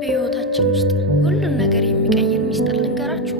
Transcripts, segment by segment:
በሕይወታችን ውስጥ ሁሉን ነገር የሚቀይር ሚስጥር ልንገራችሁ።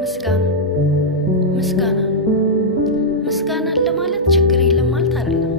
ምስጋና ምስጋና ነው። ምስጋና አለ ማለት ችግር የለም ማለት አይደለም።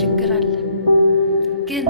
ችግር አለ፣ ግን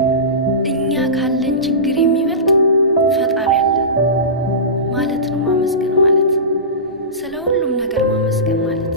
እኛ ካለን ችግር የሚበልጥ ፈጣሪ አለ ማለት ነው። ማመስገን ማለት ስለ ሁሉም ነገር ማመስገን ማለት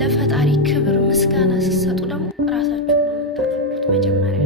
ለፈጣሪ ክብር ምስጋና ስትሰጡ ደግሞ ራሳችሁን ነው የምትረዱት። መጀመሪያ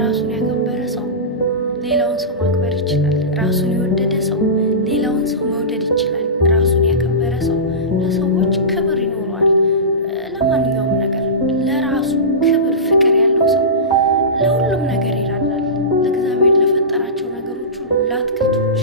ራሱን ያከበረ ሰው ሌላውን ሰው ማክበር ይችላል። ራሱን የወደደ ሰው ሌላውን ሰው መውደድ ይችላል። ራሱን ያከበረ ሰው ለሰዎች ክብር ይኖረዋል። ለማንኛውም ነገር ለራሱ ክብር፣ ፍቅር ያለው ሰው ለሁሉም ነገር ይራራል። ለእግዚአብሔር ለፈጠራቸው ነገሮች ሁሉ፣ ለአትክልቶች፣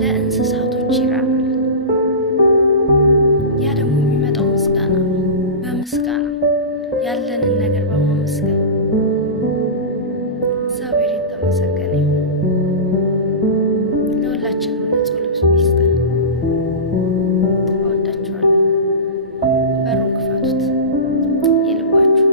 ለእንስሳቶች ይራራል። ያ ደግሞ የሚመጣው ምስጋና ነው። በምስጋና ያለንን ነገር በማመስገን እግዚአብሔር የተመሰገነ ይሁን። ለሁላችንም ንጹህ ልብስ ይስጠን። እወዳችኋለሁ። በሩን ክፈቱት። የልባችሁ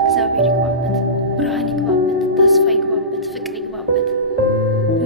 እግዚአብሔር ይግባበት፣ ብርሃን ይግባበት፣ ተስፋ ይግባበት፣ ፍቅር ይግባበት፣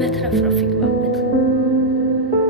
መትረፍረፍ ይግባበት፣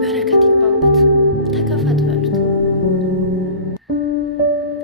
በረከት ይግባበት። ተከፈት በሉት።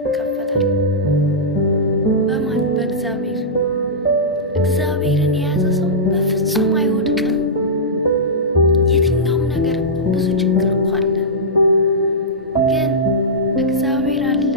ይከፈታል። በማን? በእግዚአብሔር። እግዚአብሔርን የያዘ ሰው በፍጹም አይወድቅም። የትኛውም ነገር ብዙ ችግር እኮ አለ፣ ግን እግዚአብሔር አለ።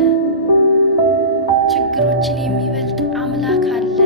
ችግሮችን የሚበልጥ አምላክ አለ።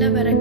ለበረከት